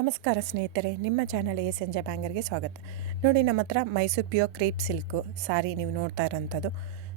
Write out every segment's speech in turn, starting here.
ನಮಸ್ಕಾರ ಸ್ನೇಹಿತರೆ, ನಿಮ್ಮ ಚಾನಲ್ ಸಂಜೆ ಬ್ಯಾಂಗರ್ಗೆ ಸ್ವಾಗತ. ನೋಡಿ, ನಮ್ಮ ಹತ್ರ ಮೈಸೂರು ಪ್ಯೂರ್ ಕ್ರೇಪ್ ಸಿಲ್ಕು ಸಾರಿ ನೀವು ನೋಡ್ತಾ ಇರೋಂಥದ್ದು.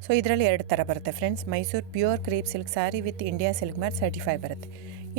ಸೊ ಇದರಲ್ಲಿ ಎರಡು ಥರ ಬರುತ್ತೆ friends. Mysuru pure crepe silk sorry with India silk mark certify ಬರುತ್ತೆ.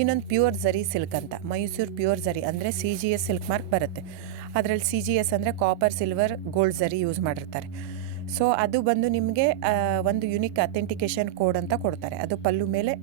ಇನ್ನೊಂದು ಪ್ಯೂರ್ ಝರಿ ಸಿಲ್ಕ್ ಅಂತ, ಮೈಸೂರು ಪ್ಯೂರ್ ಝರಿ ಅಂದರೆ CGS ಸಿಲ್ಕ್ ಮಾರ್ಕ್ ಬರುತ್ತೆ. ಅದರಲ್ಲಿ CGS ಅಂದರೆ ಕಾಪರ್, ಸಿಲ್ವರ್, ಗೋಲ್ಡ್ ಝರಿ ಯೂಸ್ ಮಾಡಿರ್ತಾರೆ. ಸೊ ಅದು ಬಂದು ನಿಮಗೆ ಒಂದು ಯುನಿಕ್ ಅಥೆಂಟಿಕೇಷನ್ ಕೋಡ್ ಅಂತ ಕೊಡ್ತಾರೆ. ಅದು ಪಲ್ಲು ಮೇಲೆ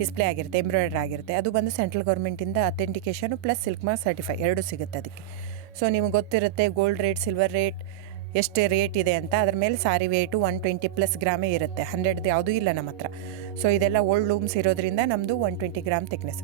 ಡಿಸ್ಪ್ಲೇ ಆಗಿರುತ್ತೆ, ಎಂಬ್ರಾಯ್ಡ್ರಿ ಆಗಿರುತ್ತೆ. ಅದು ಬಂದು ಸೆಂಟ್ರಲ್ ಗೌರ್ಮೆಂಟಿಂದ ಅಥೆಂಟಿಕೇಷನು ಪ್ಲಸ್ ಸಿಲ್ಕ್ ಮಾರ್ಕ್ ಸರ್ಟಿಫೈ ಎರಡು ಸಿಗುತ್ತೆ ಅದಕ್ಕೆ. ಸೊ ನಿಮಗೆ ಗೊತ್ತಿರುತ್ತೆ ಗೋಲ್ಡ್ ರೇಟ್, ಸಿಲ್ವರ್ ರೇಟ್ ಎಷ್ಟು ರೇಟ್ ಇದೆ ಅಂತ. ಅದ್ರ ಮೇಲೆ ಸಾರಿ ವೇಟು 120+ ಗ್ರಾಮೇ ಇರುತ್ತೆ, 100 ಯಾವುದೂ ಇಲ್ಲ ನಮ್ಮ ಹತ್ರ. ಸೊ ಇದೆಲ್ಲ ಓಲ್ಡ್ ಲೂಮ್ಸ್ ಇರೋದ್ರಿಂದ ನಮ್ಮದು 120 ಗ್ರಾಮ್ ಥಿಕ್ನೆಸ್.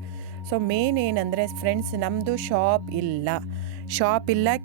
ಸೊ ಮೇನ್ ಏನಂದರೆ ಫ್ರೆಂಡ್ಸ್, ನಮ್ಮದು ಶಾಪ್ ಇಲ್ಲ,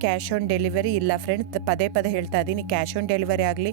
ಕ್ಯಾಶ್ ಆನ್ ಡೆಲಿವರಿ ಇಲ್ಲ ಫ್ರೆಂಡ್ಸ್. ಪದೇ ಹೇಳ್ತಾ ಇದ್ದೀನಿ, ಕ್ಯಾಶ್ ಆನ್ ಡೆಲಿವರಿ ಆಗಲಿ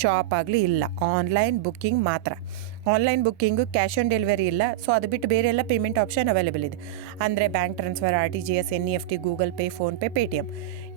ಶಾಪ್ ಆಗಲಿ ಇಲ್ಲ, ಆನ್ಲೈನ್ ಬುಕ್ಕಿಂಗ್ ಮಾತ್ರ. Online booking, cash on delivery ಇಲ್ಲ. ಸೊ ಅದು ಬಿಟ್ಟು ಬೇರೆ ಎಲ್ಲ ಪೇಮೆಂಟ್ ಆಪ್ಷನ್ ಅವೈಲೇಬಲ್ ಇದೆ. ಅಂದರೆ bank transfer, RTGS, NEFT, Google pay, PhonePe, Paytm.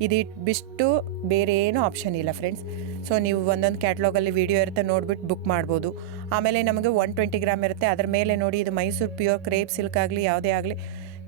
ಇದು ಬಿಟ್ಟು ಬೇರೆ ಏನೂ ಆಪ್ಷನ್ ಇಲ್ಲ ಫ್ರೆಂಡ್ಸ್. ಸೊ ನೀವು ಒಂದೊಂದು ಕ್ಯಾಟ್ಲಾಗಲ್ಲಿ ವೀಡಿಯೋ ಇರುತ್ತೆ, ನೋಡಿಬಿಟ್ಟು ಬುಕ್ ಮಾಡ್ಬೋದು. ಆಮೇಲೆ ನಮಗೆ 120 ಗ್ರಾಮ್ ಇರುತ್ತೆ. ಅದ್ರ ಮೇಲೆ ನೋಡಿ, ಇದು ಮೈಸೂರು ಪ್ಯೂರ್ ಕ್ರೇಪ್ ಸಿಲ್ಕ್ ಆಗಲಿ ಯಾವುದೇ ಆಗಲಿ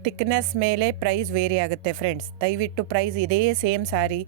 ಥಿಕ್ನೆಸ್ ಮೇಲೆ ಪ್ರೈಸ್ ವೇರಿ ಆಗುತ್ತೆ ಫ್ರೆಂಡ್ಸ್. ದಯವಿಟ್ಟು ಪ್ರೈಸ್ ಇದೇ ಸೇಮ್ ಸಾರಿ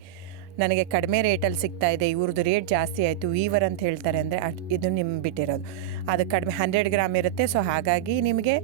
ನನಗೆ ಕಡಿಮೆ ರೇಟಲ್ಲಿ ಸಿಗ್ತಾ ಇದೆ, ಇವ್ರದ್ದು ರೇಟ್ ಜಾಸ್ತಿ ಆಯಿತು ವೀವರ್ ಅಂತ ಹೇಳ್ತಾರೆ ಅಂದರೆ ಇದು ನಿಮ್ಗೆ ಬಿಟ್ಟಿರೋದು. ಅದು ಕಡಿಮೆ 100 ಗ್ರಾಮ್ ಇರುತ್ತೆ. ಸೊ ಹಾಗಾಗಿ ನಿಮಗೆ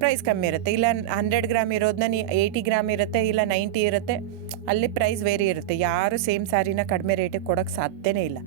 ಪ್ರೈಸ್ ಕಮ್ಮಿ ಇರುತ್ತೆ. ಇಲ್ಲ 100 ಗ್ರಾಮ್ ಇರೋದನ್ನ 80 ಗ್ರಾಮ್ ಇರುತ್ತೆ, ಇಲ್ಲ 90 ಇರುತ್ತೆ, ಅಲ್ಲಿ ಪ್ರೈಸ್ ವೇರಿ ಇರುತ್ತೆ. ಯಾರು ಸೇಮ್ ಸಾರಿನ ಕಡಿಮೆ ರೇಟಿಗೆ ಕೊಡೋಕ್ಕೆ ಸಾಧ್ಯನೇ ಇಲ್ಲ.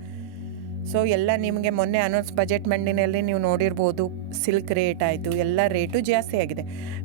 ಸೊ ಎಲ್ಲ ನಿಮಗೆ ಮೊನ್ನೆ ಅನೌನ್ಸ್ ಬಜೆಟ್ ಮಂಡಿನಲ್ಲಿ ನೀವು ನೋಡಿರ್ಬೋದು, ಸಿಲ್ಕ್ ರೇಟ್ ಆಯಿತು, ಎಲ್ಲ ರೇಟು ಜಾಸ್ತಿ ಆಗಿದೆ.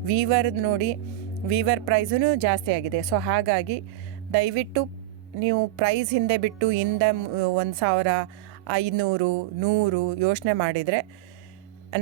ವೀವರ್ದು ನೋಡಿ, ವೀವರ್ ಪ್ರೈಸೂ ಜಾಸ್ತಿ ಆಗಿದೆ. ಸೊ ಹಾಗಾಗಿ ದಯವಿಟ್ಟು ನೀವು ಪ್ರೈಸ್ ಹಿಂದೆ ಬಿಟ್ಟು 1,000, 500, 100 ಯೋಚನೆ ಮಾಡಿದರೆ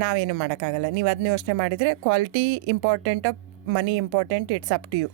ನಾವೇನು ಮಾಡೋಕ್ಕಾಗಲ್ಲ. ನೀವು ಅದನ್ನ ಯೋಚನೆ ಮಾಡಿದರೆ quality important, money important, it's up to you.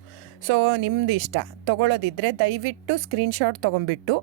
So ನಿಮ್ಮದು ಇಷ್ಟ. ತೊಗೊಳ್ಳೋದಿದ್ದರೆ ದಯವಿಟ್ಟು ಸ್ಕ್ರೀನ್ಶಾಟ್ ತೊಗೊಂಬಿಟ್ಟು,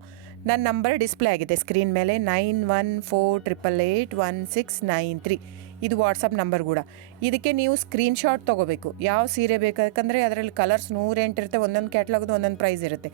ನನ್ನ ನಂಬರ್ ಡಿಸ್ಪ್ಲೇ ಆಗಿದೆ ಸ್ಕ್ರೀನ್ ಮೇಲೆ, 9148881693. ಇದು ವಾಟ್ಸಪ್ ನಂಬರ್ ಕೂಡ. ಇದಕ್ಕೆ ನೀವು ಸ್ಕ್ರೀನ್ಶಾಟ್ ತೊಗೋಬೇಕು. ಯಾವ ಸೀರೆ ಬೇಕು, ಯಾಕಂದರೆ ಅದರಲ್ಲಿ ಕಲರ್ಸ್ 108 ಇರುತ್ತೆ, ಒಂದೊಂದು ಕ್ಯಾಟ್ಲಾಗ್ದು ಒಂದೊಂದು ಪ್ರೈಸ್ ಇರುತ್ತೆ.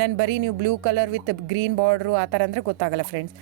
ನಾನು ಬರೀ ನೀವು blue colour with green border ಆ ಥರ ಅಂದರೆ ಗೊತ್ತಾಗಲ್ಲ ಫ್ರೆಂಡ್ಸ್.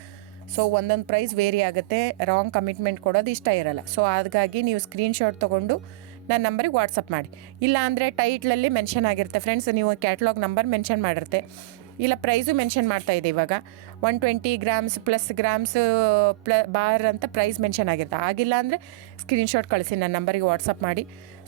ಸೊ ಒಂದೊಂದು ಪ್ರೈಸ್ ವೇರಿ ಆಗುತ್ತೆ, ರಾಂಗ್ ಕಮಿಟ್ಮೆಂಟ್ ಕೊಡೋದು ಇಷ್ಟ ಇರಲ್ಲ. ಸೊ ಹಾಗಾಗಿ ನೀವು ಸ್ಕ್ರೀನ್ಶಾಟ್ ತೊಗೊಂಡು ನನ್ನ ನಂಬರಿಗೆ ವಾಟ್ಸಪ್ ಮಾಡಿ. ಇಲ್ಲ ಅಂದರೆ ಟೈಟ್ಲಲ್ಲಿ ಮೆನ್ಷನ್ ಆಗಿರುತ್ತೆ ಫ್ರೆಂಡ್ಸ್, ನೀವು ಕ್ಯಾಟ್ಲಾಗ್ ನಂಬರ್ ಮೆನ್ಷನ್ ಮಾಡಿರುತ್ತೆ, ಇಲ್ಲ ಪ್ರೈಸು ಮೆನ್ಷನ್ ಮಾಡ್ತಾಯಿದೆ. ಇವಾಗ 120 ಗ್ರಾಮ್ಸ್ ಪ್ಲಸ್ ಗ್ರಾಮ್ಸ್ ಬಾರ್ ಅಂತ ಪ್ರೈಸ್ ಮೆನ್ಷನ್ ಆಗಿರುತ್ತೆ. ಆಗಿಲ್ಲ ಅಂದರೆ ಸ್ಕ್ರೀನ್ಶಾಟ್ ಕಳಿಸಿ, ನನ್ನ ನಂಬರಿಗೆ ವಾಟ್ಸಪ್ ಮಾಡಿ.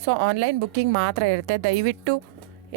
ಸೊ ಆನ್ಲೈನ್ ಬುಕ್ಕಿಂಗ್ ಮಾತ್ರ ಇರುತ್ತೆ. ದಯವಿಟ್ಟು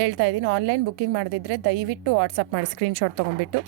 ಹೇಳ್ತಾ ಇದ್ದೀನಿ, ಆನ್ಲೈನ್ ಬುಕ್ಕಿಂಗ್ ಮಾಡದಿದ್ದರೆ ದಯವಿಟ್ಟು ವಾಟ್ಸಪ್ ಮಾಡಿ, ಸ್ಕ್ರೀನ್ಶಾಟ್ ತೊಗೊಂಡ್ಬಿಟ್ಟು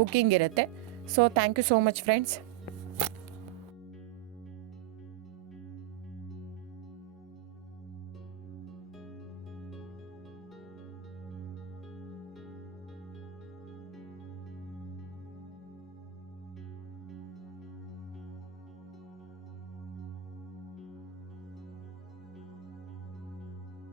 ಬುಕ್ಕಿಂಗ್ ಇರುತ್ತೆ. So thank you so much friends.